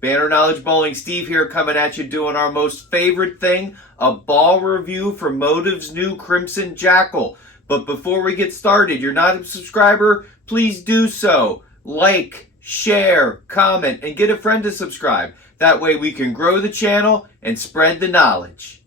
Banner Knowledge Bowling Steve here, coming at you doing our most favorite thing, a ball review for Motiv's new Crimson Jackal. But before we get started, you're not a subscriber, please do so. Like, share, comment, and get a friend to subscribe. That way we can grow the channel and spread the knowledge.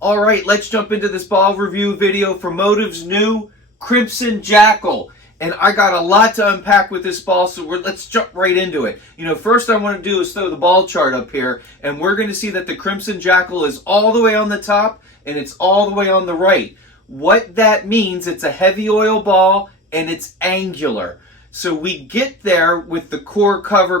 Alright, let's jump into this ball review video for Motiv's new Crimson Jackal. And I got a lot to unpack with this ball, so let's jump right into it. First I want to do is throw the ball chart up here, and we're going to see that the Crimson Jackal is all the way on the top, and it's all the way on the right. What that means, it's a heavy oil ball, and it's angular. So we get there with the core cover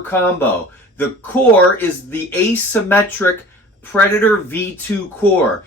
combo. The core is the asymmetric Predator V2 core.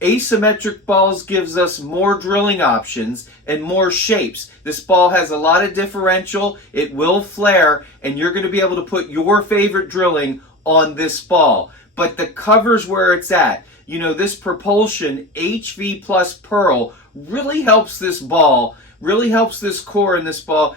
Asymmetric balls gives us more drilling options and more shapes. This ball has a lot of differential, it will flare, and you're going to be able to put your favorite drilling on this ball. But the cover's where it's at. This Propulsion HV Pearl really helps this ball, really helps this core in this ball,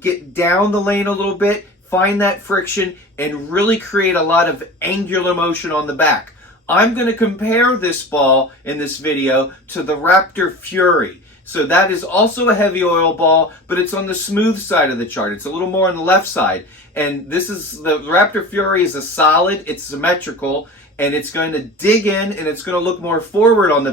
get down the lane a little bit, find that friction, and really create a lot of angular motion on the back. I'm going to compare this ball in this video to the Raptor Fury. So that is also a heavy oil ball, but it's on the smooth side of the chart. It's a little more on the left side. And the Raptor Fury is a solid, it's symmetrical, and it's going to dig in and it's going to look more forward on the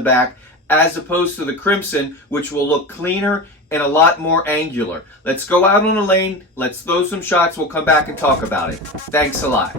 back as opposed to the Crimson, which will look cleaner and a lot more angular. Let's go out on a lane, let's throw some shots, we'll come back and talk about it. Thanks a lot.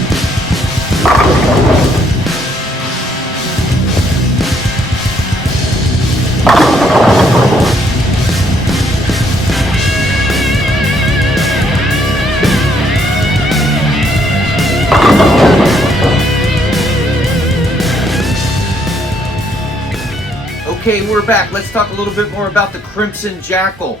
Okay, we're back. Let's talk a little bit more about the Crimson Jackal.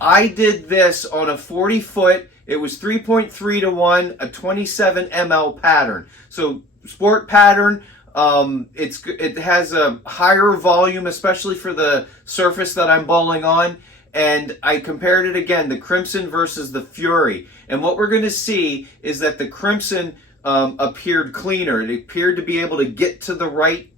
I did this on a 40-foot. It was 3.3 to 1, a 27 ml pattern. So sport pattern. It has a higher volume, especially for the surface that I'm bowling on. And I compared it again, the Crimson versus the Fury. And what we're going to see is that the Crimson appeared cleaner. It appeared to be able to get to the right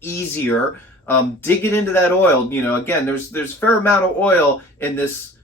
easier. Dig it into that oil. Again, there's a fair amount of oil in this,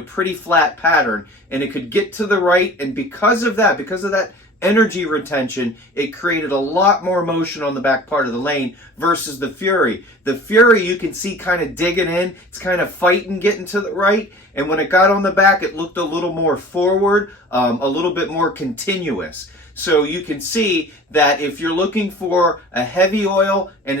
pretty flat pattern, and it could get to the right, and because of that energy retention, it created a lot more motion on the back part of the lane versus the Fury. The Fury, you can see kind of digging in, it's kind of fighting getting to the right, and when it got on the back, it looked a little more forward, a little bit more continuous. So you can see that if you're looking for a heavy oil and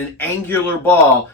an angular ball,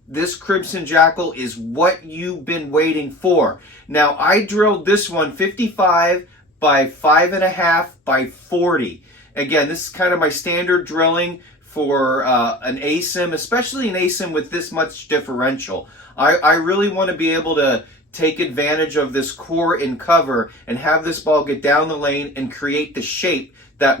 this Crimson Jackal is what you've been waiting for. Now, I drilled this one 55 by 5.5 by 40. Again, this is kind of my standard drilling for an ASIM, especially an ASIM with this much differential. I really want to be able to take advantage of this core in cover and have this ball get down the lane and create the shape that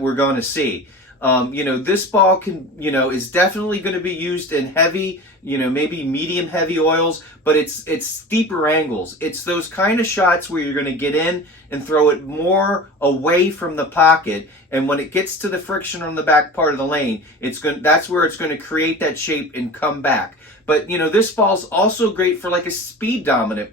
we're going to see. This ball is definitely going to be used in heavy, maybe medium heavy oils, but it's steeper angles. It's those kind of shots where you're going to get in and throw it more away from the pocket, and when it gets to the friction on the back part of the lane, that's where it's going to create that shape and come back. But this ball's also great for like a speed dominant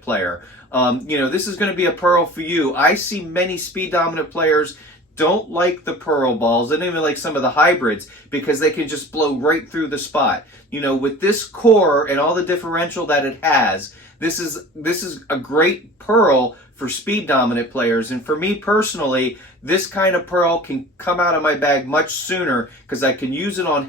player. This is going to be a pearl for you. I see many speed dominant players don't like the pearl balls, and even like some of the hybrids, because they can just blow right through the spot. With this core and all the differential that it has, this is a great pearl for speed dominant players. And for me personally, this kind of pearl can come out of my bag much sooner because I can use it on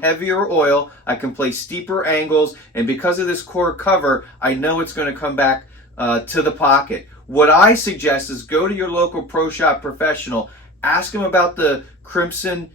heavier oil, I can play steeper angles, and because of this core cover, I know it's going to come back to the pocket. What I suggest is go to your local pro shop professional, ask them about the Crimson,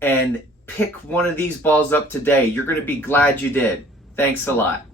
and pick one of these balls up today. You're going to be glad you did. Thanks a lot.